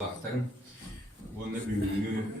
Baktarım, bunu ünlü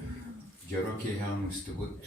Jarokeyha Mustubut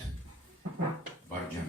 Barcan.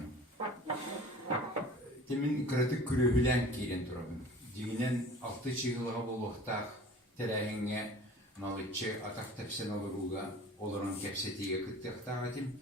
Temin kırıtık kürühülen kirin durabın. Diginen altı çığlığa buluqtaq terahenge nalıçı atak tepsen oluruga olurun kepsetiye kıttığıqtaq etim.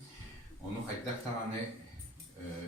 Onu haydaq tağını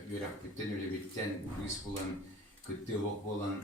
yörak bitten öyle bitten biz bulan kıttığı bok bulan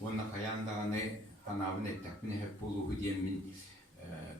onun kayan dağını hanavın ettak bine hep buluğu diyemin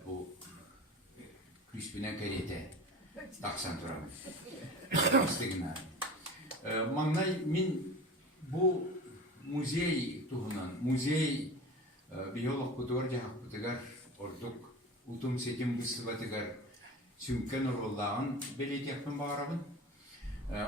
bu küspüne kerete taksan duramın. Astıgına. Manay min bu muzey tuhunan, muzey biyolog kutorca hakpıtıgar orduk utum setim bısıvatıgar sümken orulağın belediye yakın bağırabın.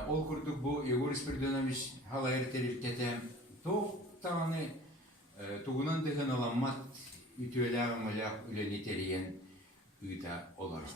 Ol kurduk bu Yegoris bir dönemiş halayır terifkete toğ tağını tuğunan dıhın alanmat ütüyeler amalak üleni teriyen üyda olarak.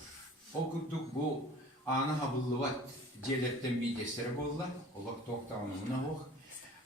Ol kurduk bu ana habıllıvat celepten bir destere bolla. Olak toğ tağınımına hoğ.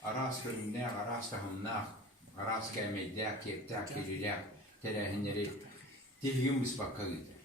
Aras kırımnak, aras tahımnak, aras kemeydak, keptak, keridak, terahinleri tilgin biz bakka gider.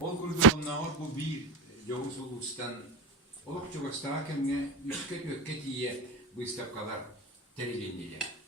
Ol kurduk onunla bu bir Yavuz Ulus'tan olak çoğustan kemge üsket ökket iye bu istapkalar terilindiler.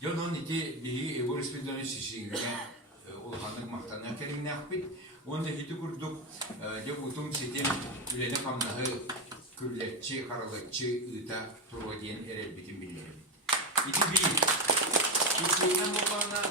Yolun iti bihi Yegoris bir dönüş şişiğine olhanlık mahtanına kerimine akbit. Onda hiti kurduk utum setim üleni kamnahı kürletçi, karalıkçı, ıta, turva diyen erelbetin bilmeleri. İti bir. İtinden babana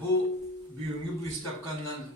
bu büyüğünü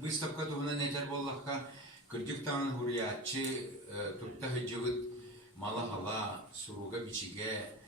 bu istapka doğuna neler bollakka kırdık tağın huriyatçı, turtta hıcıvıt, malahala, suruga biçige,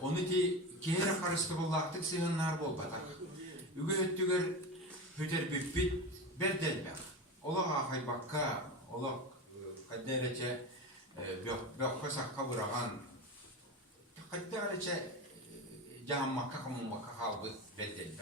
onu di kehre karıştı bollaktık sığınlar bolbatak. Ügü höttüger hüter bübbit berdelbek. Ola ağay bakka, ola kadderece bökka sakka bıragan kadderece jahan makka kamun makka halbı berdelbek.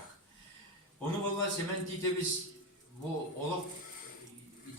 Onu valla sementide biz bu ola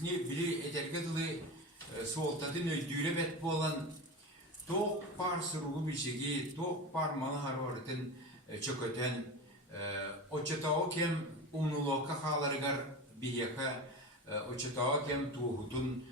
biri edergedılı soğultadın öydüğüle bet bu olan toğ par sırığı biçigi, toğ par malı harvarıtın çököten o çatağı kem umnuluğka halarıgar biyaka o çatağı kem tuğutun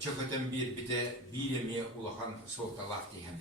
çököten bir de bir yemeğe ulahan soğutalak diyen.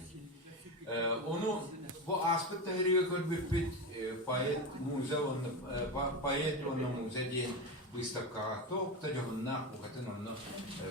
Onu bu aspet tahriye körbüt payet muze onu muze diyen bu istaka toğ tacahınna ukatın onu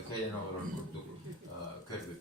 kayan olarak kurduk körbüt.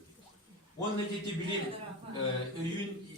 Onun eti bilim öyün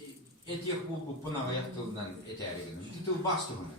etiyek bu pınağa yaktığından eteriginin. Titil bastığından.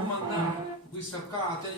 Bu manda bu istaka atı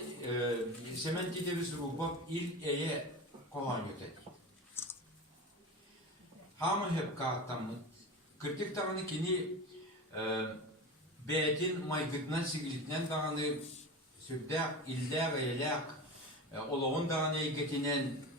sementi de biz rubab il eye kohan yotet. Hamı hep kağıttan kırtık tağını kini beytin maygıtından sigilitinden dağını sürdek, ilde ve yelek olağın dağını eyketinen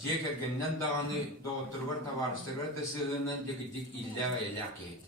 Cegergenden dağını doğdurvar tavarıştırvar da sığınan dekidik ilde ve yelek yedi.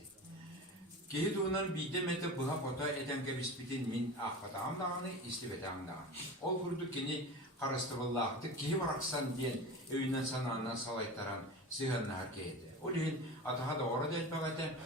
Kehi doğunan bir demete bıha pota edemke bispitin min ahfatağım dağını istibetağım dağını. Ol kurduk kini karıştırıllahtık, kehi varaksan diyen öyünden sanağından salaytaran sığınna harkeydi. O deyin ataha doğru del bagate,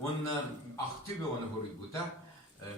onunla aktı ve onu huruybuta,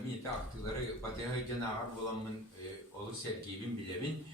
miyete aktıları batıya cenahar bulamın olu sergibin bilevin,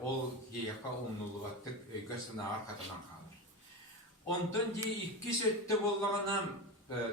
ol yaka umnuluvattık öygasına arkadanan kalır. Ondan diye iki sötte bollağına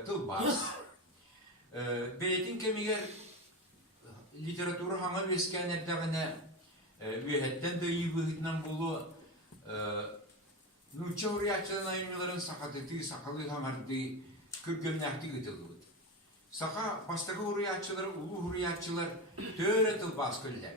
tılbaz. Beytin kemiger literaturu hama veskenlerine üyetten de iyi bıhıtından bulu Nüçe huriyatçıdan ayımların sakatıtı, sakalı hamardı, kırgönlekti gıdıldı. Saka bastaki huriyatçıları, ulu huriyatçılar töre tılbaz köller.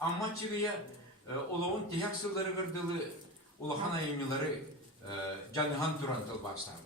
Amma çıgıya olağın tihak sılları gırdılı ulahan ayımları canıhan duran tılbazlardı.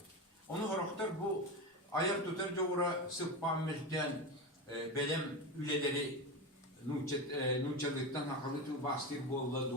Onu horoktar bu ayak tutar çoğura sıppan melkten belem üleleri nüçalıktan hakalı tılbazdır bolladı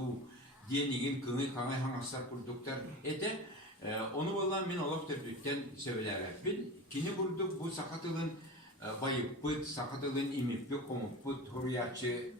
diyenigin kını kanay hangaslar kurduklar ete onu vallahi min olak tepkitten söylerler. Bin kini kurduk bu sakatılın bayıp pıt, sakatılın imip bir komup pıt, huriyatçı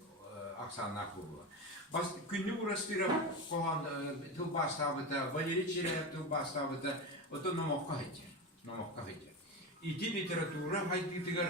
aksanlar kurdular. Bas günlük uğraştıra kohan tıl bastavıda, Valeri Çireyev tıl bastavıda o da namokka heccer. İti literatura haydi tigar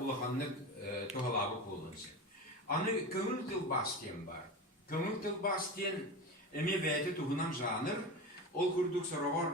улаханlık tohalabı olunsa. Anı kömür tılbas diyen var. Kömür tılbas diyen eme veyde tuğunan janır, ol kurduk soruvar,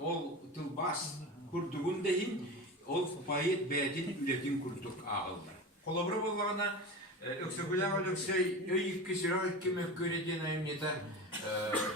ol tılbas kurduğun deyin, ol payet beydin ületin kurduk ağıldır. Kolabra bolağına öksegüler öksey, öyük kişirar ki mevköre diyen ayımneta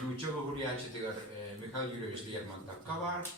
Nuçalı Huriyatçıtıgar Mikhail Yürüyüşlü Yerman Takka var.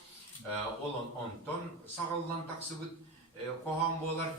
Olan ondan sağılan taksıbıt kohan bolar.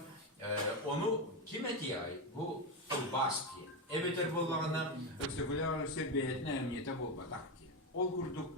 Onu kim etiyay? Bu tılbas diye. Evet bolağına öksegüler öksey beyetine emniyete bolbatak diye. Ol kurduk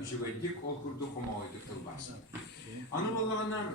üçügaydık, ol kurduk homoydık tılbas. Anı bolağına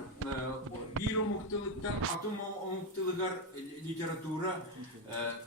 bir umuktılıktan atım umuktılıgar literatura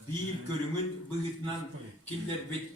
bir körümün bıhıtnan killer bit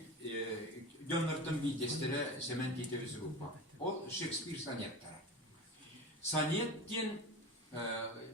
dönürtün bir destere sementiteviz rupa. O Shakespeare sanatları. Sanat diyen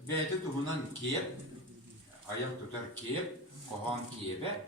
beyde tuhunan kiyep, ayak tutar kiyep, kohan kiyebe.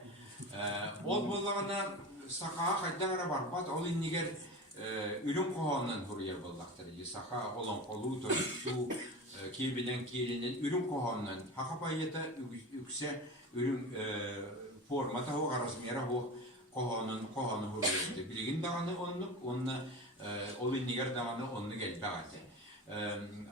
Ol bolağına sakağa haydara barbat, ol inniger ürün kohanın hurriye bollaqtır. Sakağa olan kolu su kiyebiden kiyelinin ürün kohanın haka payyata yükse ürün formata o arasmera o kohanın hurriyeti. Bilgin dağını onunla ol inniger dağını onunla gelbeğati.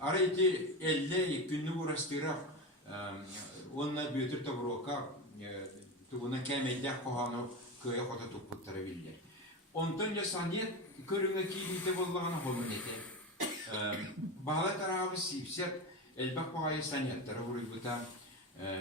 Arayti elle günlük uğraştırak onunla büyütür tabroka tuğuna kemeyde kohanı köye kota tukputtırabilir. Ondan da saniyet körüne kiyibide bollağına honun ete. Bağla tarafı sipsep elbak bağayı saniyetleri vuruy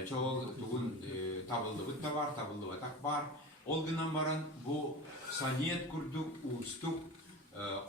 çoğul tuğun tabıldı da var, tabıldı batak var. Olgınan baran bu saniyet kurduk, uçtuk,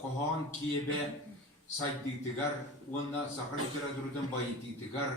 kohan kiyebe saydıktıgar, onunla sakır literatürden bayıttıktıgar,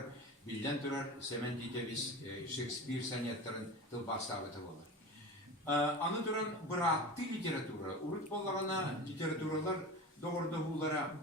bilden durar, semen diteviz Shakespeare saniyetlerin tılbaslavıtı olur. Anı duran bıraktı literatura. Urut bollağına literaturalar doğruda bulara,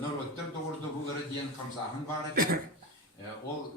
norvatlar doğruda bulara diyen kamzahın var eder. Ol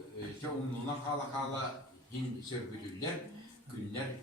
umluna kala hin sörgüdüller,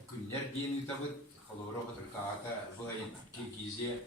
günler diyen kitabı, kalovra oturtağıda bağın Kirgiziye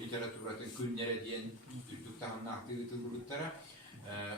literaturatın günlere diyen tuttuktan aktığı tılgurutlara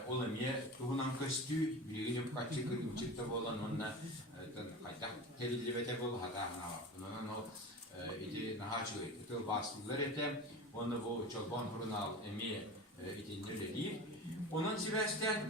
olamaya tuğunan köstü, bilginin kaçı kırgınçıkta olan onunla kaytak terilibete bol hata bunun o iti nahaçı iti bastılar ete onu bu çolban hurunal emi itinirle değil. Onun sibesten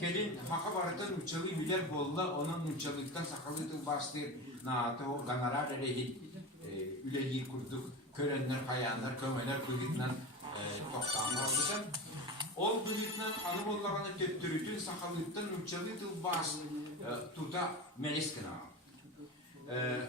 kelin haka baratın uçalı biler bolla onun uçalıktan sakalı iti bastı naatı o ganarar erehil üleliği kurduk körenler kayanlar kömeler kuyutlan toktanlar ol bıyıknan anı bollağını töttürütün sakalıktan uçalı iti bas tuta meleskina.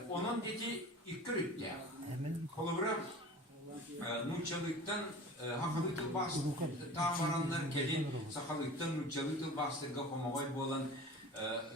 Onun dedi ikirütte. Kolubra nuçalıktan hakalıktan bas tamaranlar kelin sakalıktan nuçalıktan bastırga komavay bolan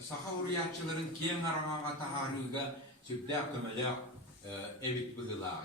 saka hurriyatçıların kiyen aramağa taharıga sübdä kömelä evit bıhılağı.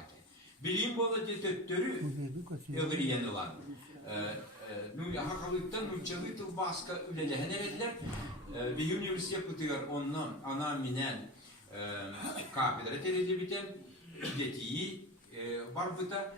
Bilim bola töttürü ögriyen olan. Hakalıktan nuçalıktan baska ülelehen evetler bir üniversite kutuyor onunla ana minen kafedre terezi biten idetiyi var bıta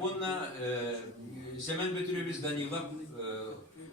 onunla semen betürübüz Danilap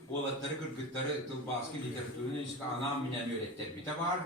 olatları kırgıtları tılbaskı literatürünün ana minen öğretler bite var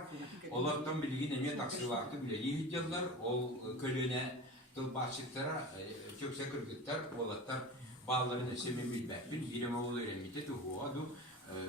olattan bilgin emiye taksırlaktı bile iyi hüccalar o kölüne tılbaskıtlara kökse kırgıtlar olatlar bağlarını semen bilbekbil yirmi oğlu öğrenmite tuhuğa du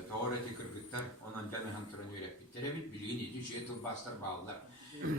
Teoreti kırgıtlar onun canı hantırını öğrettikleri bilgin iti şey tılbaslar bağlılar.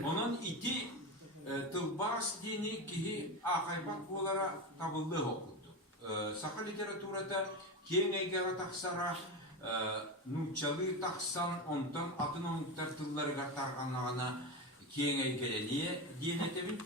Onun iti tılbas dini ki akaybat olarak tabıllığı okudu. Saka literaturada kiyen eygara taksara nuçalı taksan ondan atın onuktar tılları kartarkanlağına kiyen eygeleniye diyenetemin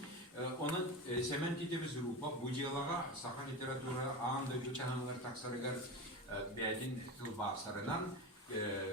onun sementitimiz rupa bu cilağa saka literatura ağında bir çanımlar taksarıgar beğendin tılbaslarından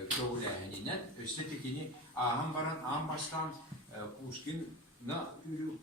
çoğulaheninden östetekini ağam baran ağam baştan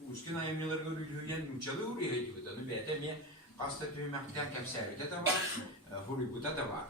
Pushkin ayımlıları görülüyen nuçalı hurriye ediyordu. Beğendemiye kasta tüymekten kepseride de var, hurribuda da var.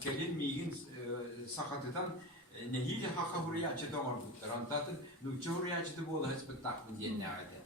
Kelin miyin sakatıdan nehili haka hurriye açıda orbutlar. Antatın nuçalı hurriye açıda bu ola hıspıt takmin diyen neydi.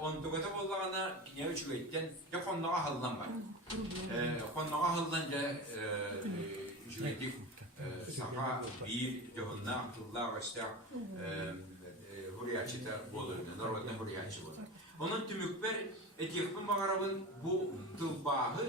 Onduğada bollağına ne üçügetten ya konnağa hallan var. Konnağa hallanca Üçüncü safa bir cihunna Abdullah Başta hurriyatçıda bolurdu. Normalde hurriyatçı olur. Onun tümükber etiyekmin bağırabın bu tılbahı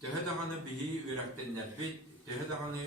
töhe dağını bihi ürektenler bit, töhe dağını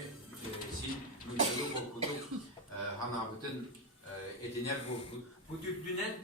sin mülkülü korkutuk hanabıtın ediner buldu. Bu tüptünen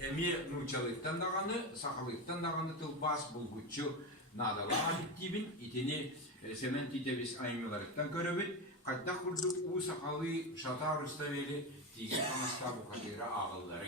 emi nurçalıktan dağını, sakalıktan dağını tılbaz bulguççu nadalığa bittibin, itini sementi biz aynılarıktan görevit, katta kurduk u sakalı şatar üstaveli, diğer anasta bu kadira ağılları.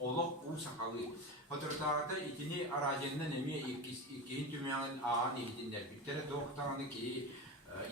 Oluk u sakalı. Fotoğraflarda itini aracından emi ikihin tümyanın ağın ihtinler. Bir kere doğuktanı ki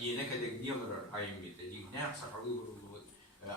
yene kadar ne olur ayım bitti. Ne sakalı vurulur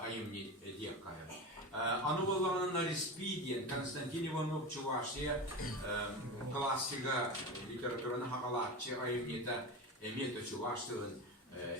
ayım diye kayar. Anıvalarının respi diyen Konstantin Ivanov Çuvaşı'ya klasika literatürünü hakalatçı ayım niyete emiyete Çuvaşı'nın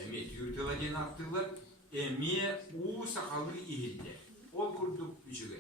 emiyet yürütüle diyen attılar. Emiye u sakalı ihildi. O kurduk üçüge.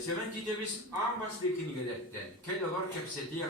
Sementi biz ambas vekini gedetten. Kedalar kepsediye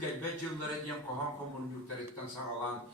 kelbet yıllara diyen kohan komünlüklerikten sağalan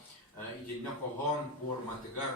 içinde kohan formatıgar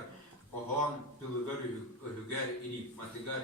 kohan tılıgar öhüger irip matıgar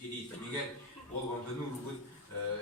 irip miger olğandan urgut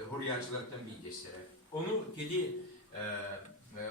hurriyatçılardan bilgesere. Onu kedi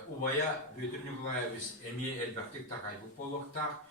ubaya Büyütürnüklaya biz emiye elbaktik takay bu polokta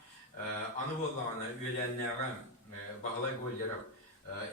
anıvalağına üyelenlerine bağlay golyarak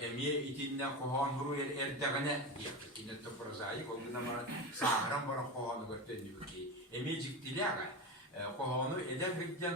emiye itinden kohan hurriyat erdeğine yaptık. Yine toprazayık olduğunda ama sağıran bana kohanı götürdü ki emiye ciktiler kohanı eden hırcan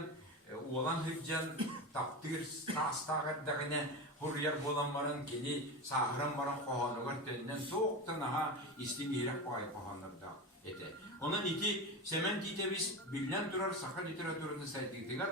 olan hırcan taptır stağırdağına hurriyat bolanların kini sağıran bana kohanı götürdüğünden soğuktan aha istimihirek kohay kohanlarda ete. Onun iti sementi biz bilinen durar saka literatürünü saydıklar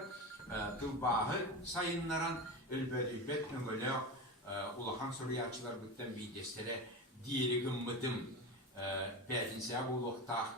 tılbahı sayınlaran elbet ömürlü ulakan suriyatçılar bitten bir destere diğeri gımıdım bedinse bu lokta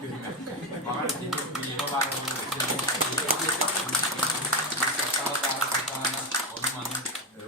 görmek. Bağır dinle bilime var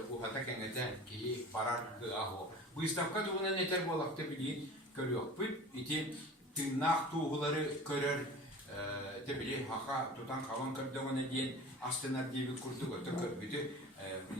uhata kengeten ki barar aho. Bu İslam'da tuğuna neter bolakta bilin görüyor. Bu iti tırnak tuğuları körür tebili haka tutan kavan kırdığına diyen astınar diye bir kurtu götür bütün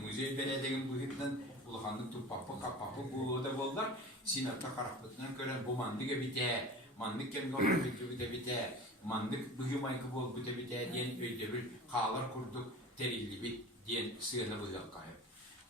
müze belediyenin bu hitten ulakanın tupapı kapapı bu da bollar sinatta karaklıktan gören bu mandık bite mandık kemgalar bite mandık bıhımaykı bol bite diyen öyle bir kağlar kurduk terilli bit diyen sığına bu kayıp.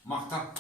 Maktab